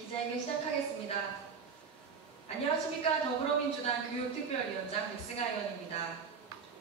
기자회견 시작하겠습니다. 안녕하십니까. 더불어민주당 교육특별위원장 백승하 의원입니다.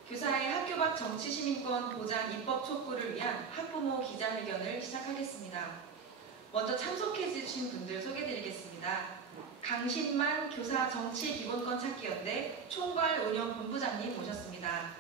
교사의 학교 밖 정치시민권 보장 입법 촉구를 위한 학부모 기자회견을 시작하겠습니다. 먼저 참석해 주신 분들 소개드리겠습니다. 강신만 교사 정치기본권 찾기연대 총괄운영본부장님 모셨습니다.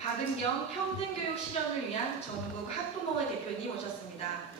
박은경 평등교육 실현을 위한 전국 학부모회 대표님 모셨습니다.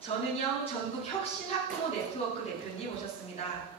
전은영 전국혁신학부모 네트워크 대표님 모셨습니다.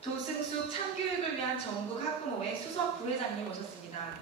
도승숙 참교육을 위한 전국학부모회 수석 부회장님 모셨습니다.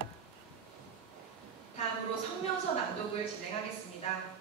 다음으로 성명서 낭독을 진행하겠습니다.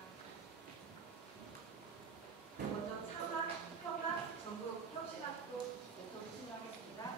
먼저 차학, 평학, 전국혁신학부 네트워크 진행하겠습니다.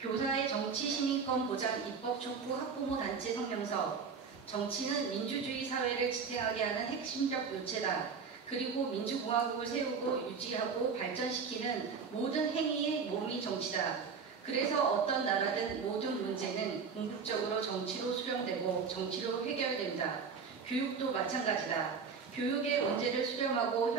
교사의 정치시민권 보장 입법 촉구 학부모 단체 성명서. 정치는 민주주의 사회를 지탱하게 하는 핵심적 요체다. 그리고 민주공화국을 세우고 유지하고 발전시키는 모든 행위의 몸이 정치다. 그래서 어떤 나라든 모든 문제는 궁극적으로 정치로 수렴되고 정치로 해결된다. 교육도 마찬가지다. 교육의 문제를 수렴하고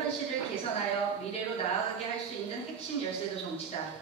현실을 개선하여 미래로 나아가게 할 수 있는 핵심 열쇠도 정치다.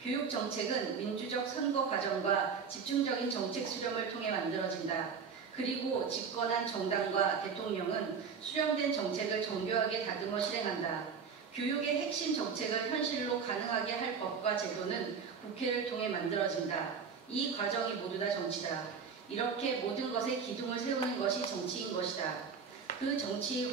교육 정책은 민주적 선거 과정과 집중적인 정책 수렴을 통해 만들어진다. 그리고 집권한 정당과 대통령은 수렴된 정책을 정교하게 다듬어 실행한다. 교육의 핵심 정책을 현실로 가능하게 할 법과 제도는 국회를 통해 만들어진다. 이 과정이 모두 다 정치다. 이렇게 모든 것에 기둥을 세우는 것이 정치인 것이다. 그 정치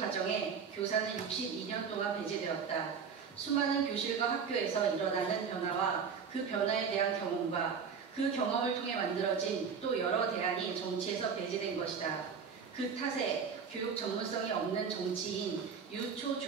과정에 교사는 62년 동안 배제되었다. 수많은 교실과 학교에서 일어나는 변화와 그 변화에 대한 경험과 그 경험을 통해 만들어진 또 여러 대안이 정치에서 배제된 것이다. 그 탓에 교육 전문성이 없는 정치인, 유초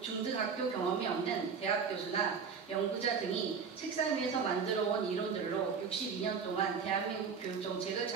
중등학교 경험이 없는 대학 교수나 연구자 등이 책상 위에서 만들어온 이론들로 62년 동안 대한민국 교육 정책을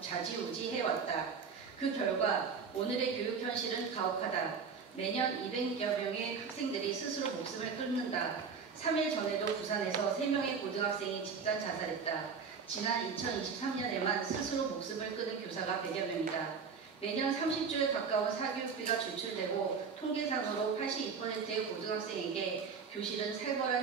좌지우지 해왔다. 그 결과 오늘의 교육 현실은 가혹하다. 매년 200여 명의 학생들이 스스로 목숨을 끊는다. 3일 전에도 부산에서 3명의 고등학생이 집단 자살했다. 지난 2023년에만 스스로 목숨을 끊은 교사가 100여 명이다. 매년 30조에 가까운 사교육비가 지출되고 통계상으로 82%의 고등학생에게 교실은 살벌한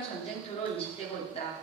전쟁터로 인식되고 있다.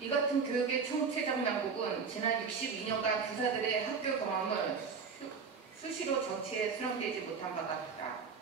이 같은 교육의 총체적 난국은 지난 62년간 교사들의 학교 경험을 수시로 정치에 수렴되지 못한 바가 있다.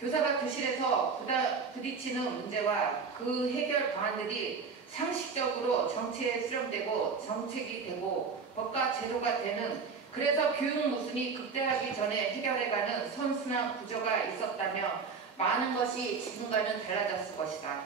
교사가 교실에서 부딪히는 문제와 그 해결 방안들이 상식적으로 정치에 수렴되고 정책이 되고 법과 제도가 되는, 그래서 교육 모순이 극대화하기 전에 해결해가는 선순환 구조가 있었다며 많은 것이 지금과는 달라졌을 것이다.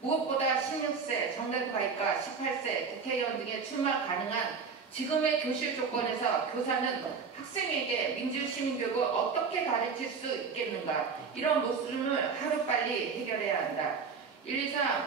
무엇보다 16세 정년 가입과 18세 국회의원 등의 출마 가능한 지금의 교실 조건에서 교사는 학생에게 민주시민교육을 어떻게 가르칠 수 있겠는가, 이런 모순을 하루빨리 해결해야 한다. 1, 2, 3.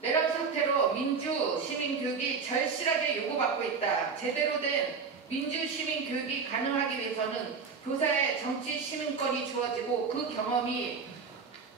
내란 상태로 민주시민교육이 절실하게 요구받고 있다. 제대로 된 민주시민교육이 가능하기 위해서는 교사의 정치시민권이 주어지고 그 경험이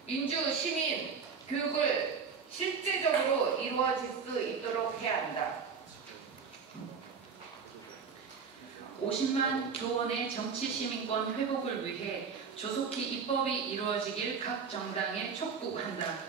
민주시민교육을 실제적으로 이루어질 수 있도록 해야 한다. 50만 교원의 정치시민권 회복을 위해 조속히 입법이 이루어지길 각 정당에 촉구한다.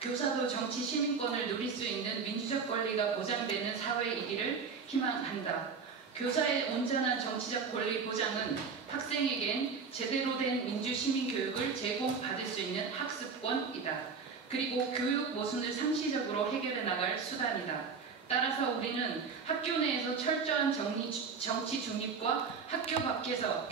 교사도 정치시민권을 누릴 수 있는 민주적 권리가 보장되는 사회이기를 희망한다. 교사의 온전한 정치적 권리 보장은 학생에겐 제대로 된 민주시민교육을 제공받을 수 있는 학습권이다. 그리고 교육 모순을 상시적으로 해결해 나갈 수단이다. 따라서 우리는 학교 내에서 철저한 정치 중립과 학교 밖에서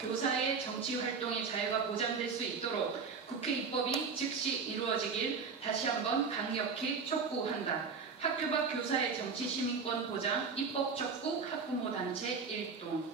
교사의 정치 활동의 자유가 보장될 수 있도록 국회 입법이 즉시 이루어지길 다시 한번 강력히 촉구한다. 학교 밖 교사의 정치 시민권 보장 입법 촉구 학부모 단체 일동.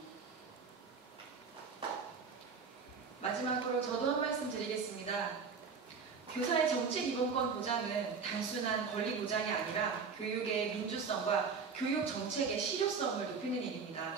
마지막으로 저도 한 말씀 드리겠습니다. 교사의 정치기본권 보장은 단순한 권리 보장이 아니라 교육의 민주성과 교육 정책의 실효성을 높이는 일입니다.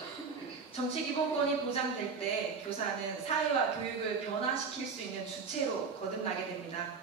정치기본권이 보장될 때 교사는 사회와 교육을 변화시킬 수 있는 주체로 거듭나게 됩니다.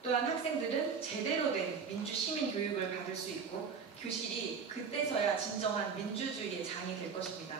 또한 학생들은 제대로 된 민주시민 교육을 받을 수 있고 교실이 그때서야 진정한 민주주의의 장이 될 것입니다.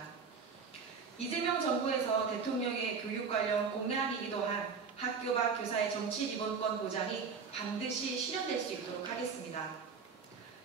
이재명 정부에서 대통령의 교육 관련 공약이기도 한 학교 밖 교사의 정치 기본권 보장이 반드시 실현될 수 있도록 하겠습니다.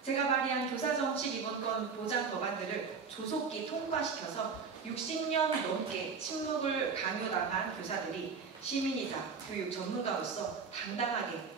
제가 발의한 교사 정치 기본권 보장 법안들을 조속히 통과시켜서 60년 넘게 침묵을 강요당한 교사들이 시민이자 교육 전문가로서 당당하게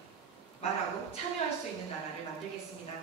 말하고 참여할 수 있는 나라를 만들겠습니다.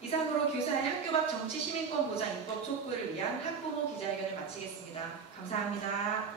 이상으로 교사의 학교 밖 정치 시민권 보장 입법 촉구를 위한 학부모 기자회견을 마치겠습니다. 감사합니다.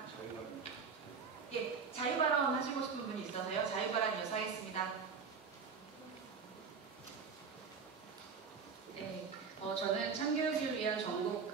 예, 자유발언 하시고 싶은 분이 있어서요. 자유발언 요청하겠습니다. 네, 저는 참교육을 위한 전국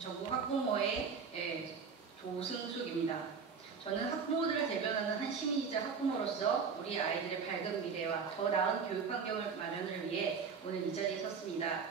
학부모의 조승숙입니다. 저는 학부모들을 대변하는 한 시민이자 학부모로서 우리 아이들의 밝은 미래와 더 나은 교육 환경을 마련을 위해 오늘 이 자리에 섰습니다.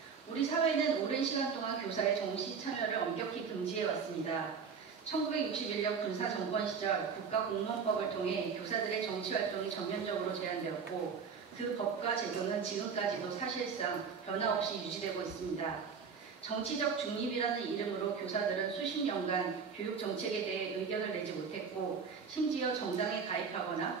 우리 사회는 오랜 시간 동안 교사의 정시 참여를 엄격히 금지해왔습니다. 1961년 군사 정권 시절 국가공무원법을 통해 교사들의 정치 활동이 전면적으로 제한되었고 그 법과 제도는 지금까지도 사실상 변화 없이 유지되고 있습니다. 정치적 중립이라는 이름으로 교사들은 수십 년간 교육 정책에 대해 의견을 내지 못했고 심지어 정당에 가입하거나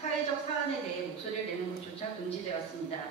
사회적 사안에 대해 목소리를 내는 것조차 금지되었습니다.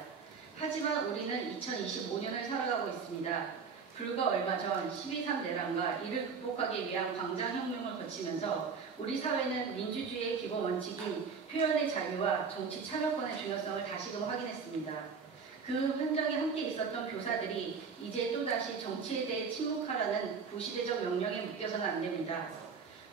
하지만 우리는 2025년을 살아가고 있습니다. 불과 얼마 전 12.3 내란과 이를 극복하기 위한 광장혁명을 거치면서 우리 사회는 민주주의의 기본 원칙인 표현의 자유와 정치 참여권의 중요성을 다시금 확인했습니다. 그 현장에 함께 있었던 교사들이 이제 또다시 정치에 대해 침묵하라는 구시대적 명령에 묶여서는 안 됩니다.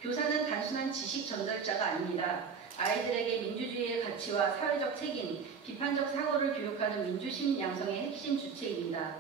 교사는 단순한 지식 전달자가 아닙니다. 아이들에게 민주주의의 가치와 사회적 책임, 비판적 사고를 교육하는 민주시민 양성의 핵심 주체입니다.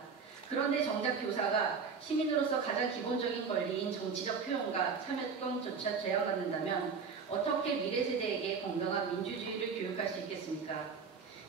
그런데 정작 교사가 시민으로서 가장 기본적인 권리인 정치적 표현과 참여권조차 제한받는다면 어떻게 미래 세대에게 건강한 민주주의를 교육할 수 있겠습니까?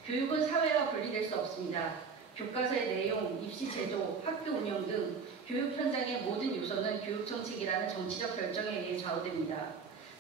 교육은 사회와 분리될 수 없습니다. 교과서의 내용, 입시 제도, 학교 운영 등 교육 현장의 모든 요소는 교육 정책이라는 정치적 결정에 의해 좌우됩니다.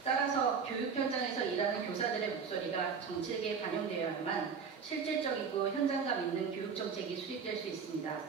따라서 교육 현장에서 일하는 교사들의 목소리가 정책에 반영되어야만 실질적이고 현장감 있는 교육 정책이 수립될 수 있습니다.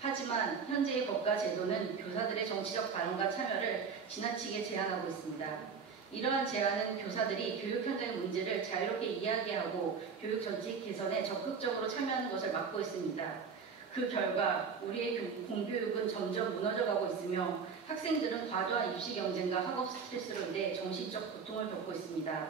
하지만 현재의 법과 제도는 교사들의 정치적 발언과 참여를 지나치게 제한하고 있습니다. 이러한 제한은 교사들이 교육 현장의 문제를 자유롭게 이야기하고 교육 정책 개선에 적극적으로 참여하는 것을 막고 있습니다. 그 결과 우리의 공교육은 점점 무너져가고 있으며 학생들은 과도한 입시 경쟁과 학업 스트레스로 인해 정신적 고통을 겪고 있습니다.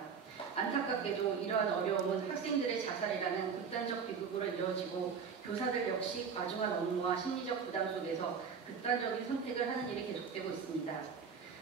안타깝게도 이러한 어려움은 학생들의 자살이라는 극단적 비극으로 이루어지고 교사들 역시 과중한 업무와 심리적 부담 속에서 극단적인 선택을 하는 일이 계속되고 있습니다.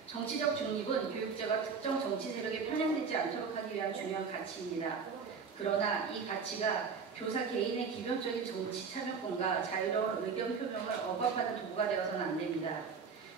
정치적 중립은 교육자가 특정 정치 세력에 편향되지 않도록 하기 위한 중요한 가치입니다. 그러나 이 가치가 교사 개인의 기본적인 정치 참여권과 자유로운 의견 표명을 억압하는 도구가 되어서는 안 됩니다.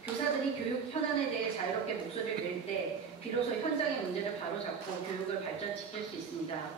교사들이 교육 현안에 대해 자유롭게 목소리를 낼 때 비로소 현장의 문제를 바로잡고 교육을 발전시킬 수 있습니다.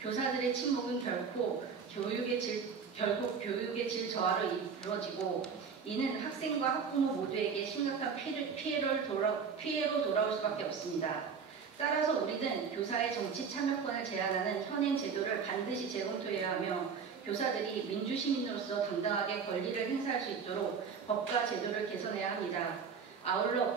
교사들의 침묵은 결국 교육의 질 저하로 이루어지고 이는 학생과 학부모 모두에게 심각한 피해로 돌아올 수밖에 없습니다. 따라서 우리는 교사의 정치 참여권을 제한하는 현행 제도를 반드시 재검토해야 하며 교사들이 민주시민으로서 당당하게 권리를 행사할 수 있도록 법과 제도를 개선해야 합니다. 아울러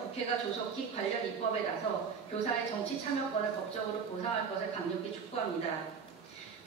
국회가 조속히 관련 입법에 나서 교사의 정치 참여권을 법적으로 보상할 것을 강력히 촉구합니다.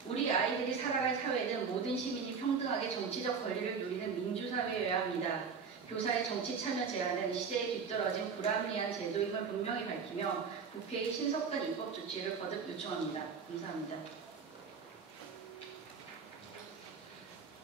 우리 아이들이 살아갈 사회는 모든 시민이 평등하게 정치적 권리를 누리는 민주사회여야 합니다. 교사의 정치 참여 제한은 시대에 뒤떨어진 불합리한 제도임을 분명히 밝히며 국회의 신속한 입법 조치를 거듭 요청합니다. 감사합니다.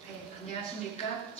네, 안녕하십니까.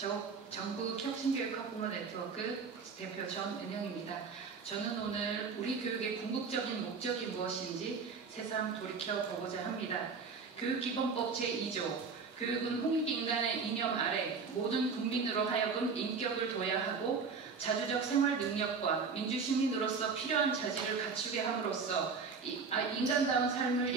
전국 혁신교육 학부모 네트워크 대표 전은영입니다. 저는 오늘 우리 교육의 궁극적인 목적이 무엇인지 새삼 돌이켜보고자 합니다. 교육기본법 제2조 교육은 홍익인간의 이념 아래 모든 국민으로 하여금 인격을 둬야 하고 자주적 생활 능력과 민주시민으로서 필요한 자질을 갖추게 함으로써 인간다운 삶을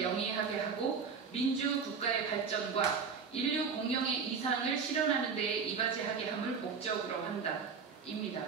영위하게 하고 민주국가의 발전과 인류 공영의 이상을 실현하는 데에 이바지하게 함을 목적으로 한다. 입니다.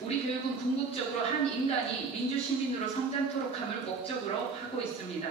우리 교육은 궁극적으로 한 인간이 민주시민으로 성장토록 함을 목적으로 하고 있습니다.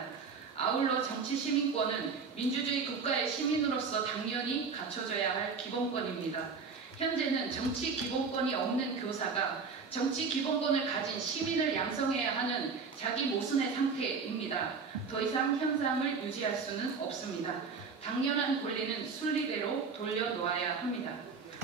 아울러 정치 시민권은 민주주의 국가의 시민으로서 당연히 갖춰져야 할 기본권입니다. 현재는 정치 기본권이 없는 교사가 정치 기본권을 가진 시민을 양성해야 하는 자기 모순의 상태입니다. 더 이상 현상을 유지할 수는 없습니다. 당연한 권리는 순리대로 돌려놓아야 합니다.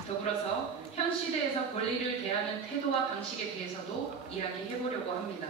더불어서 현 시대에서 권리를 대하는 태도와 방식에 대해서도 이야기해보려고 합니다.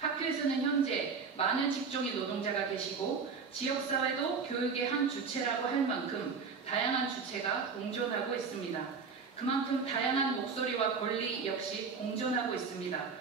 학교에서는 현재 많은 직종의 노동자가 계시고 지역사회도 교육의 한 주체라고 할 만큼 다양한 주체가 공존하고 있습니다. 그만큼 다양한 목소리와 권리 역시 공존하고 있습니다.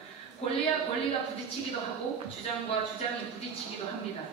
권리와 권리가 부딪히기도 하고 주장과 주장이 부딪히기도 합니다.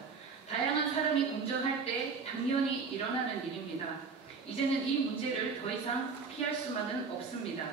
다양한 사람이 공존할 때 당연히 일어나는 일입니다. 이제는 이 문제를 더 이상 피할 수만은 없습니다.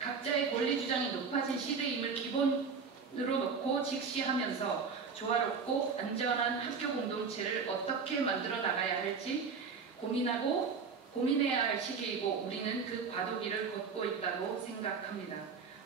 각자의 권리 주장이 높아진 시대임을 기본으로 놓고 직시하면서 조화롭고 안전한 학교 공동체를 어떻게 만들어 나가야 할지 고민해야 할 시기이고 우리는 그 과도기를 걷고 있다고 생각합니다.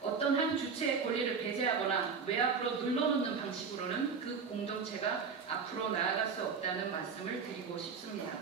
어떤 한 주체의 권리를 배제하거나 외압으로 눌러놓는 방식으로는 그 공동체가 앞으로 나아갈 수 없다는 말씀을 드리고 싶습니다.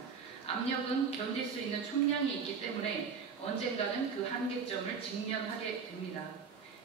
압력은 견딜 수 있는 총량이 있기 때문에 언젠가는 그 한계점을 직면하게 됩니다.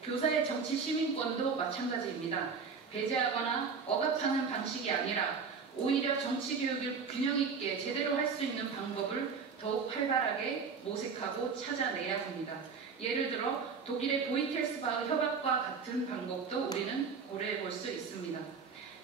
교사의 정치 시민권도 마찬가지입니다. 배제하거나 억압하는 방식이 아니라 오히려 정치 교육을 균형 있게 제대로 할 수 있는 방법을 더욱 활발하게 모색하고 찾아내야 합니다. 예를 들어 독일의 보이텔스바흐 협약과 같은 방법도 우리는 고려해 볼 수 있습니다.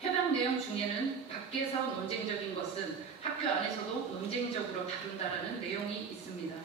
협약 내용 중에는 밖에서 논쟁적인 것은 학교 안에서도 논쟁적으로 다룬다라는 내용이 있습니다.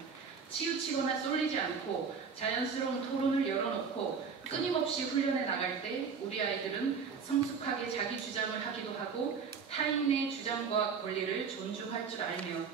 치우치거나 쏠리지 않고 자연스러운 토론을 열어놓고 끊임없이 훈련해 나갈 때 우리 아이들은 성숙하게 자기 주장을 하기도 하고 타인의 주장과 권리를 존중할 줄 알며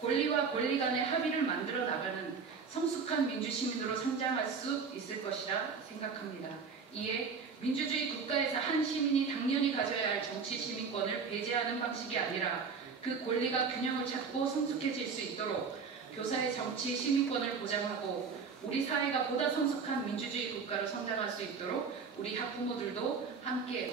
권리와 권리 간의 합의를 만들어 나가는 성숙한 민주시민으로 성장할 수 있을 것이라 생각합니다. 이에 민주주의 국가에서 한 시민이 당연히 가져야 할 정치 시민권을 배제하는 방식이 아니라 그 권리가 균형을 찾고 성숙해질 수 있도록 교사의 정치 시민권을 보장하고 우리 사회가 보다 성숙한 민주주의 국가로 성장할 수 있도록 우리 학부모들도 함께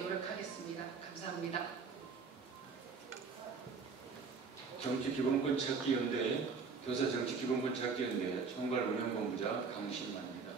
노력하겠습니다. 감사합니다. 정치기본권 찾기연대, 교사정치기본권 찾기연대 총괄 운영본부장 강신만입니다.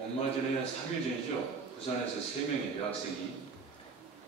얼마 전에 3일 전이죠. 부산에서 3명의 여학생이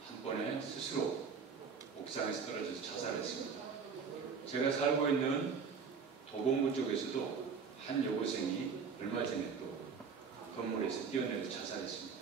한 번에 스스로 옥상에서 떨어져서 자살했습니다. 제가 살고 있는 도봉구 쪽에서도 한 여고생이 얼마 전에 또 건물에서 뛰어내려 자살했습니다.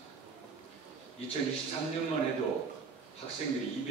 2023년만 해도 학생들이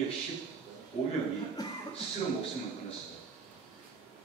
215명이 스스로 목숨을 끊었어요.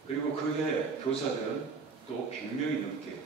그리고 그해 교사들은 또 100명이 넘게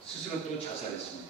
스스로 또 자살했습니다.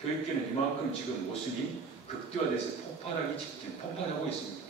교육계는 이만큼 지금 모순이 극대화돼서 폭발하고 있습니다.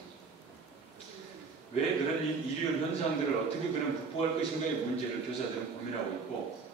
왜 그런 이런 현상들을 어떻게 그런 극복할 것인가의 문제를 교사들은 고민하고 있고,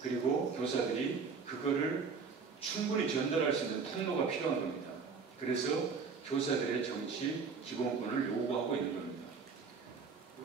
그리고 교사들이 그거를 충분히 전달할 수 있는 통로가 필요한 겁니다. 그래서 교사들의 정치 기본권을 요구하고 있는 겁니다.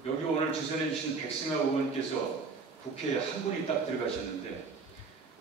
여기 오늘 주선해 주신 백승하 의원께서 국회에 한 분이 딱 들어가셨는데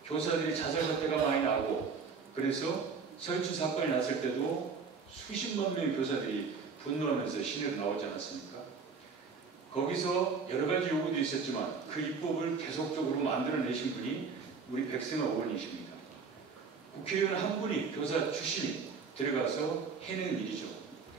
교사들이 자살 사태가 많이 나고, 그래서 서울시 사건이 났을 때도 수십만 명의 교사들이 분노하면서 시내로 나오지 않았습니까? 거기서 여러 가지 요구도 있었지만 그 입법을 계속적으로 만들어내신 분이 우리 백승하 의원이십니다. 국회의원 한 분이 교사 출신이 들어가서 해낸 일이죠.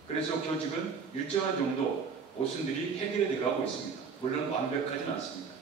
그래서 교직은 일정한 정도 모순들이 해결이 돼가고 있습니다. 물론 완벽하지는 않습니다.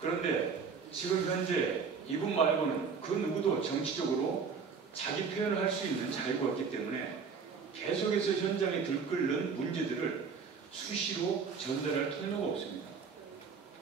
그런데 지금 현재 이분 말고는 그 누구도 정치적으로 자기 표현을 할 수 있는 자유가 없기 때문에 계속해서 현장에 들끓는 문제들을 수시로 전달할 통로가 없습니다.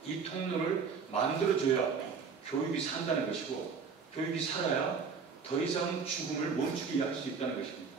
이 통로를 만들어줘야 교육이 산다는 것이고, 교육이 살아야 더 이상 죽음을 멈추게 할 수 있다는 것입니다.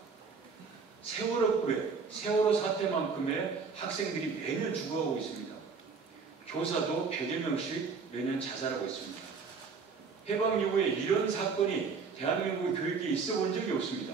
세월호 사태만큼의 학생들이 매년 죽어가고 있습니다. 교사도 100여 명씩 매년 자살하고 있습니다. 해방 이후에 이런 사건이 대한민국 교육에 있어 본 적이 없습니다.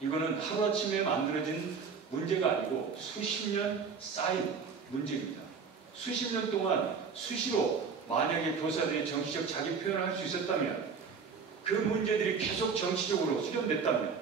이거는 하루아침에 만들어진 문제가 아니고 수십 년 쌓인 문제입니다. 수십 년 동안 수시로 만약에 교사들이 정치적 자기 표현을 할 수 있었다면, 그 문제들이 계속 정치적으로 수렴됐다면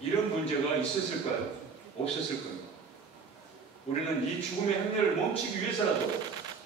이런 문제가 있었을까요? 없었을 겁니다. 우리는 이 죽음의 행렬을 멈추기 위해서라도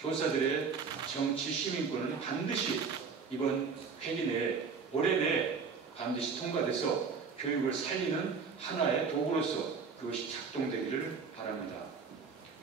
교사들의 정치 시민권은 반드시 이번 회기 내에 올해 내에 반드시 통과돼서 교육을 살리는 하나의 도구로서 그것이 작동되기를 바랍니다.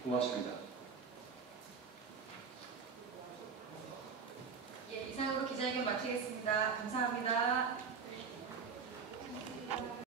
고맙습니다.